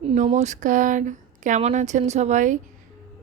নমস্কার, কেমন আছেন সবাই?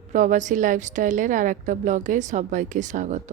প্রবাসী লাইফস্টাইলের আর একটা ব্লগে সবাইকে স্বাগত।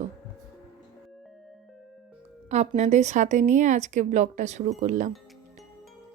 আপনাদের সাথে নিয়ে আজকে ব্লগটা শুরু করলাম।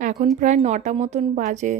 এখন প্রায় 9টা মতন বাজে।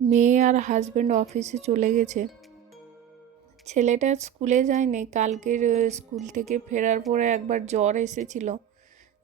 মেয়ে আর হাজব্যান্ড অফিসে চলে গেছে। ছেলেটা স্কুলে যায়নি, কালকের স্কুল থেকে ফেরার পরে একবার জ্বর এসেছিল,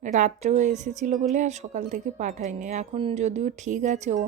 রাত্রেও এসেছিল বলে আর সকাল থেকে পাঠায়নি। এখন যদিও ঠিক আছে ও।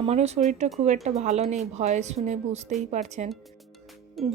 আমারও শরীরটা খুব একটা ভালো নেই, ভয়েস শুনে বুঝতেই পারছেন।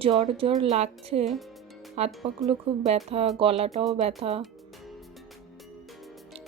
জ্বর জ্বর লাগছে, হাত পাগুলো খুব ব্যথা, গলাটাও ব্যথা।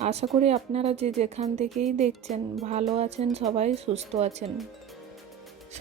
আশা করি আপনারা যে যেখান থেকেই দেখছেন ভালো আছেন, সবাই সুস্থ আছেন।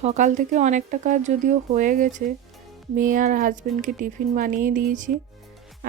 সকাল থেকে অনেকটা কাজ যদিও হয়ে গেছে। মেয়ে আর হাজব্যান্ডকে টিফিন বানিয়ে দিয়েছি।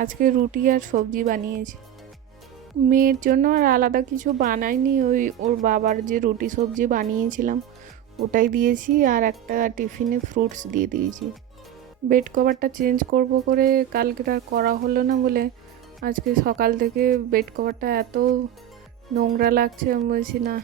আজকে রুটি আর সবজি বানিয়েছি। মেয়ের জন্য আর আলাদা কিছু বানাইনি, ওর বাবার যে রুটি সবজি বানিয়েছিলাম ওটাই দিয়েছি, আর একটা টিফিনে ফ্রুটস দিয়ে দিয়েছি। বেড কভারটা চেঞ্জ করব করে কালকে আর করা হলো না বলে আজকে সকাল থেকে বেড কভারটা এত নোংরা লাগছে, আমি বলছি না,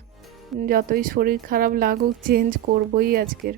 যতই শরীর খারাপ লাগুক চেঞ্জ করবই আজকের।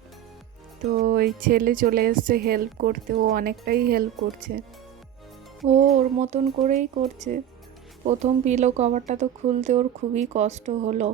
তো এই ছেলে চলে এসছে হেল্প করতে, ও অনেকটাই হেল্প করছে, ও ওর মতন করেই করছে। প্রথম পিলো কভারটা তো খুলতে ওর খুবই কষ্ট হলো,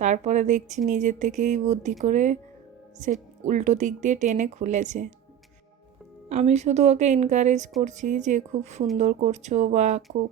তারপরে দেখছি নিজের থেকেই বুদ্ধি করে সে উল্টো দিক দিয়ে টেনে খুলেছে। আমি শুধু ওকে এনকারেজ করছি যে খুব সুন্দর করছো, বা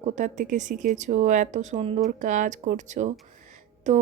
কোথা থেকে শিখেছো, এত সুন্দর কাজ করছো। তো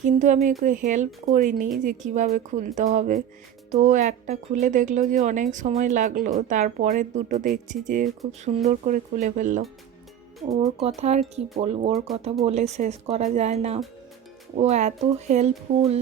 কিন্তু আমি ওকে হেল্প করিনি যে কিভাবে খুলতে হবে। তো একটা খুলে দেখলো যে অনেক সময় লাগলো, তারপরে দুটো দেখছি যে খুব সুন্দর করে খুলে ফেললো। ওর কথা আর কি বলবো, ওর কথা বলে শেষ করা যায় না। ও এত হেল্পফুল,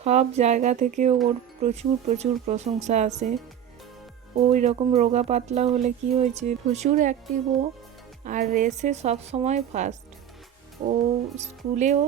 সব জায়গা থেকে ওর প্রচুর প্রচুর প্রশংসা আসে। ওই রকম রোগা পাতলা হলে কি হয়েছে, প্রচুর অ্যাক্টিভ ও, আর রেসে সব সময় ফার্স্ট। ও স্কুলেও,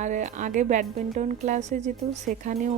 আর আগে ব্যাডমিন্টন ক্লাসে যেত, সেখানেও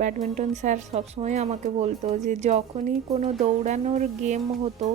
ব্যাডমিন্টন স্যার সবসময় আমাকে বলতো যে যখনই কোনো দৌড়ানোর গেম হতো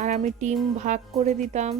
আর আমি টিম ভাগ করে দিতাম,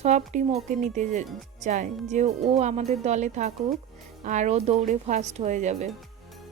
সব টিম ওকে নিতে চায় যে ও আমাদের দলে থাকুক আর ও দৌড়ে ফার্স্ট হয়ে যাবে।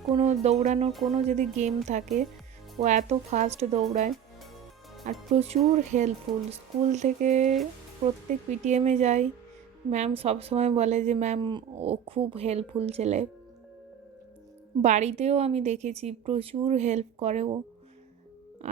কোনো দৌড়ানোর কোনো যদি গেম থাকে, ও এত ফাস্ট দৌড়ায়। আর প্রচুর হেল্পফুল, স্কুল থেকে প্রত্যেক পিটিএমে যাই, ম্যাম সবসময় বলে যে ম্যাম ও খুব হেল্পফুল ছেলে। বাড়িতেও আমি দেখেছি প্রচুর হেল্প করে ও।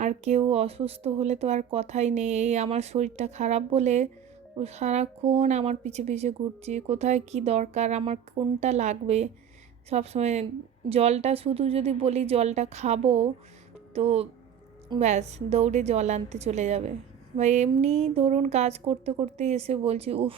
আর কেউ অসুস্থ হলে তো আর কথাই নেই, এই আমার শরীরটা খারাপ বলে ও সারাক্ষণ আমার পিছে পিছে ঘুরছে, কোথায় কি দরকার, আমার কোনটা লাগবে। সবসময় জলটা, শুধু যদি বলি জলটা খাবো, তো ব্যাস দৌড়ে জল আনতে চলে যাবে। বা এমনি ধরুন কাজ করতে করতে এসে বলছি উফ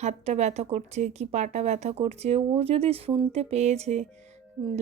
হাতটা ব্যথা করছে কি পাটা ব্যথা করছে, ও যদি শুনতে পেয়েছে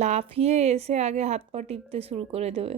লাফিয়ে এসে আগে হাত পা টিপতে শুরু করে দেবে।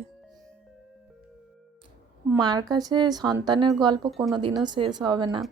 মার কাছে সন্তানের গল্প কোনোদিনও শেষ হবে না।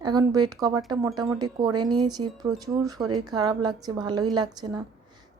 এখন বেড কভারটা মোটামুটি করে নিয়েছি, প্রচুর শরীর খারাপ লাগছে, ভালোই লাগছে না।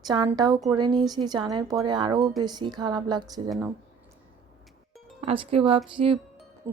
চানটাও করে নিয়েছি, চানের পরে আরও বেশি খারাপ লাগছে যেন। আজকে ভাবছি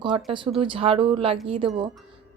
ঘরটা শুধু ঝাড়ু লাগিয়ে দেবো,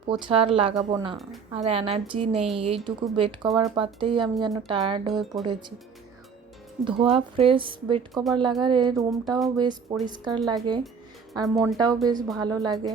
পোছা আর লাগাবো না। আর এনার্জি নেই, এইটুকু বেড কভার পাততেই আমি যেন টায়ার্ড হয়ে পড়েছি। ধোয়া ফ্রেশ বেড কভার লাগালে রুমটাও বেশ পরিষ্কার লাগে আর মনটাও বেশ ভালো লাগে।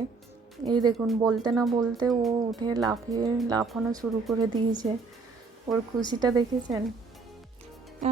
এই দেখুন বলতে না বলতে ও উঠে লাফানো শুরু করে দিয়েছে, ওর খুশিটা দেখেছেন?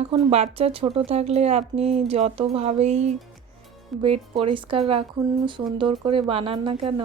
এখন বাচ্চা ছোট থাকলে আপনি যতভাবেই বেড পরিষ্কার রাখুন, সুন্দর করে বানান না কেন,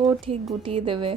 ও ঠিক গুটিয়ে দেবে।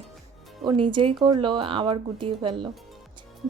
ও নিজেই করলো আবার গুটিয়ে ফেললো।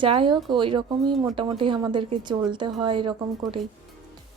যাই হোক, ওই রকমই মোটামুটি আমাদেরকে চলতে হয়, এরকম করেই।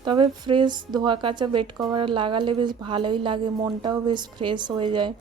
তবে ফ্রেশ ধোয়া কাচা বেড কভার লাগালে বেশ ভালোই লাগে, মনটাও বেশ ফ্রেশ হয়ে যায়।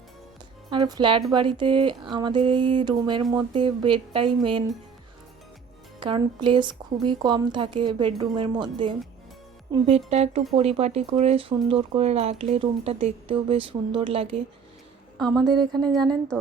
আর ফ্ল্যাট বাড়িতে আমাদের এই রুমের মধ্যে বেডটাই মেন, কারণ প্লেস খুবই কম থাকে বেডরুমের মধ্যে। বেডটা একটু পরিপাটি করে সুন্দর করে রাখলে রুমটা দেখতেও বেশ সুন্দর লাগে। আমাদের এখানে জানেন তো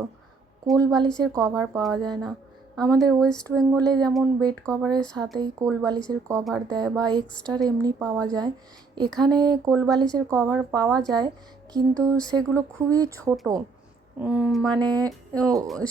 কোল বালিশের কভার পাওয়া যায় না। আমাদের ওয়েস্ট বেঙ্গলে যেমন বেড কভারের সাথেই কোল বালিশের কভার দেয় বা এক্সট্রা এমনি পাওয়া যায়, এখানে কোল বালিশের কভার পাওয়া যায় কিন্তু সেগুলো খুবই ছোট। মানে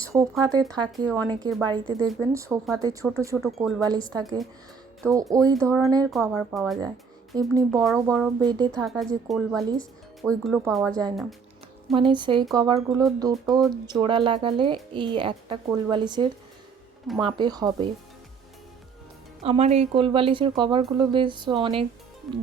সোফাতে থাকে, অনেকের বাড়িতে দেখবেন সোফাতে ছোট ছোট কোল বালিশ থাকে, তো ওই ধরনের কভার পাওয়া যায়। এমনি বড় বড় বেডে থাকা যে কোলবালিশ ওইগুলো পাওয়া যায় না। মানে সেই কভারগুলো দুটো জোড়া লাগালে এই একটা কোলবালিশের মাপে হবে। আমার এই কোলবালিশের কভারগুলো বেশ অনেক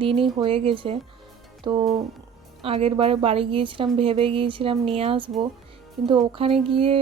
দিনই হয়ে গেছে। তো আগের বারে বাড়ি গিয়েছিলাম, ভেবে গিয়েছিলাম নিয়ে আসবো, কিন্তু ওখানে গিয়ে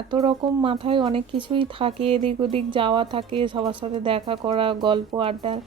এত রকম মাথায় অনেক কিছুই থাকে, এদিক ওদিক যাওয়া থাকে, সবার সাথে দেখা করা, গল্প আড্ডার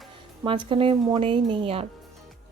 মাঝখানে মনেই নেই আর।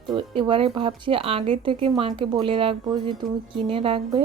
তো এবারে ভাবছি আগে থেকে মাকে বলে রাখবো যে তুমি কিনে রাখবে,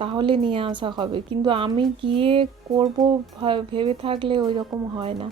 তাহলে নিয়ে আসা হবে। কিন্তু আমি গিয়ে করব ভেবে থাকলে ওই রকম হয় না।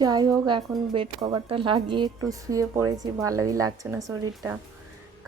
যাই হোক, এখন বেড কভারটা লাগিয়ে একটু শুয়ে পড়েছি, ভালোই লাগছে না শরীরটা,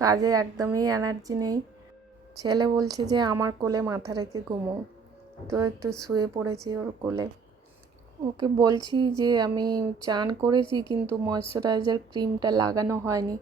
কাজে একদমই এনার্জি নেই। ছেলে বলছে যে আমার কোলে মাথা রেখে ঘুমো, তো একটু শুয়ে পড়েছি ওর কোলে। ওকে বলছি যে আমি চান করেছি কিন্তু ময়শ্চারাইজার ক্রিমটা লাগানো হয়নি,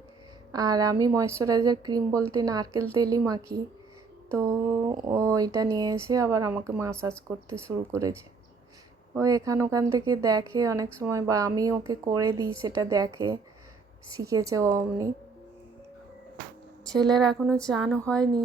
আর আমি ময়শ্চারাইজার ক্রিম বলতে নারকেল তেলই মাখি। তো ও এটা নিয়ে এসে আবার আমাকে মাসাজ করতে শুরু করেছে। ও এখান ওখান থেকে দেখে অনেক সময়, বা আমি ওকে করে দিই, সেটা দেখে শিখেছে ও অমনি। ছেলের এখনও চান হয়নি,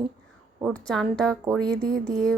ওর চানটা করিয়ে দিয়ে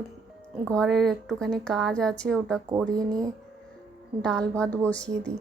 ঘরের একটুখানি কাজ আছে ওটা করিয়ে নিয়ে ডাল ভাত বসিয়ে দিই।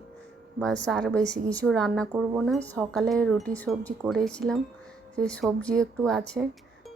বাস, আর বেশি কিছু রান্না করব না। সকালে রুটি সবজি করেছিলাম, সেই সবজি একটু আছে,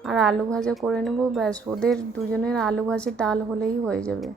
আর আলু ভাজা করে নেব, ব্যাস। ওদের দুজনের আলু ভাজা ডাল হলেই হয়ে যাবে।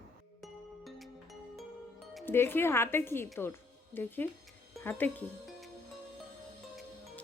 দেখি হাতে কি তোর, দেখি হাতে কি,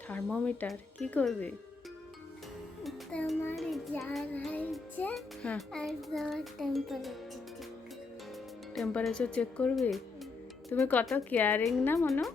থার্মোমিটার। কি করবে? তোমার জ্বর হয়েছে হ্যাঁ, আর তোমার টেম্পারেচার চেক করবে। তুমি কত কেয়ারিং না মনো,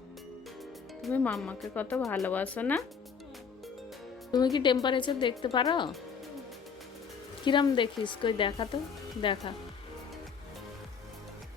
তুমি মাম্মাকে কত ভালোবাসো না। তুমি কি টেম্পারেচার দেখতে পারো? কিরম দেখিস? কই দেখা তো, দেখা,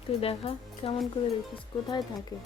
তুই দেখা কেমন করে দেখিস, কোথায় থাকে?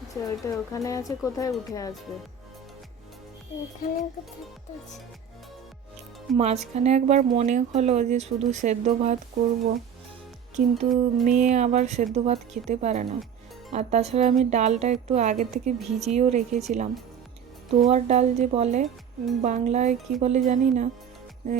আচ্ছা, ওইটা ওখানে আছে, কোথায় উঠে আসবে? মাঝখানে একবার মনে হলো যে শুধু সেদ্ধ ভাত করব, কিন্তু মেয়ে আবার সেদ্ধ ভাত খেতে পারে না। আর তাছাড়া আমি ডালটা একটু আগে থেকে ভিজিয়েও রেখেছিলাম। তোয়ার ডাল যে বলে, বাংলায় কি বলে জানি না,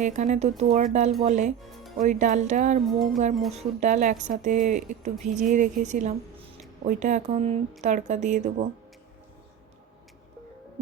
এখানে তো তোয়ার ডাল বলে। ওই ডালটা আর মুগ আর মসুর ডাল একসাথে একটু ভিজিয়ে রেখেছিলাম, ওইটা এখন তড়কা দিয়ে দেবো।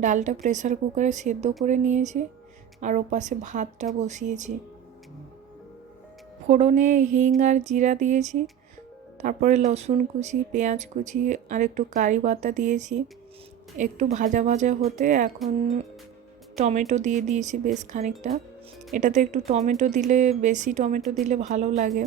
ডালটা প্রেসার কুকারে সেদ্ধ করে নিয়েছি, আর ওপাশে ভাতটা বসিয়েছি। ফোড়নে হিং আর জিরা দিয়েছি, তারপরে রসুন কুচি, পেঁয়াজ কুচি আর একটু কারি পাতা দিয়েছি। একটু ভাজা ভাজা হতে এখন টমেটো দিয়ে দিয়েছি বেশ খানিকটা। এটাতে একটু টমেটো দিলে, বেশি টমেটো দিলে ভালো লাগে।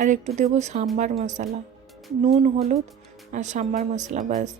আর একটু দেবো সাম্বার মশলা, নুন হলুদ আর সাম্বার মশলা, ব্যাস।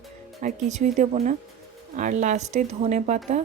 আর কিছুই দেবো না। আর লাস্টে ধনে পাতা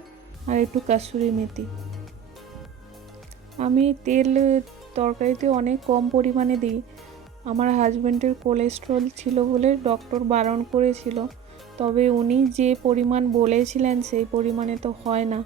আর একটু কাসুরি মেথি। আমি তেল তরকারিতে অনেক কম পরিমাণে দিই। আমার হাজব্যান্ডের কোলেস্ট্রল ছিল বলে ডক্টর বারণ করেছিল, তবে উনি যে পরিমাণ বলেছিলেন সেই পরিমাণে তো হয় না।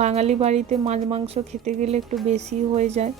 বাঙালি বাড়িতে মাছ মাংস খেতে গেলে একটু বেশি হয়ে যায়।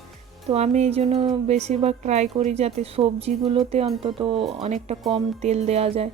তো আমি এই জন্য বেশিরভাগ ট্রাই করি যাতে সবজিগুলোতে অন্তত অনেকটা কম তেল দেওয়া যায়।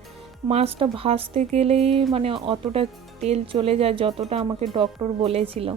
মাছটা ভাজতে গেলেই মানে অতটা তেল চলে যায় যতটা আমাকে ডক্টর বলেছিল।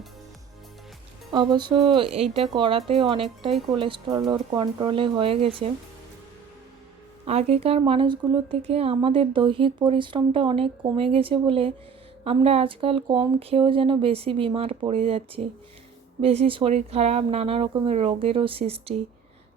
অবশ্য এইটা করাতে অনেকটাই কোলেস্ট্রল ওর কন্ট্রোলে হয়ে গেছে। আগেকার মানুষগুলোর থেকে আমাদের দৈহিক পরিশ্রমটা অনেক কমে গেছে বলে আমরা আজকাল কম খেয়েও যেন বেশি বিমার পড়ে যাচ্ছি, বেশি শরীর খারাপ, নানা রকমের রোগেরও সৃষ্টি।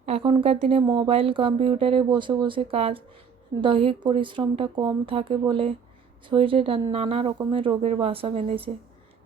এখনকার দিনে মোবাইল কম্পিউটারে বসে বসে কাজ, দৈহিক পরিশ্রমটা কম থাকে বলে শরীরে নানা রকমের রোগের বাসা বেঁধেছে।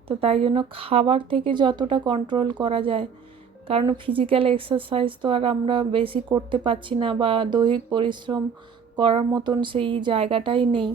তো তাই জন্য খাবার থেকে যতটা কন্ট্রোল করা যায়, কারণ ফিজিক্যাল এক্সারসাইজ তো আর আমরা বেশি করতে পারছি না, বা দৈহিক পরিশ্রম করার মতন সেই জায়গাটাই নেই।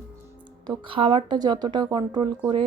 তো খাবারটা যতটা কন্ট্রোল করে,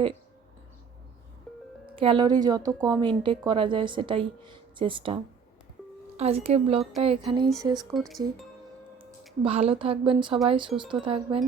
ক্যালোরি যত কম ইনটেক করা যায় সেটাই চেষ্টা। আজকে ব্লগটা এখানেই শেষ করছি। ভালো থাকবেন সবাই, সুস্থ থাকবেন।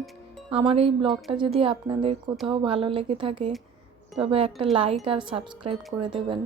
আমার এই ব্লগটা যদি আপনাদের কোথাও ভালো লেগে থাকে তবে একটা লাইক আর সাবস্ক্রাইব করে দেবেন,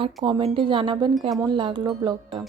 আর কমেন্টে জানাবেন কেমন লাগলো ব্লগটা।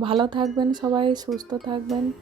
ভালো থাকবেন সবাই, সুস্থ থাকবেন,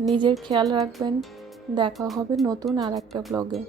নিজের খেয়াল রাখবেন। দেখা হবে নতুন আর একটা ব্লগে।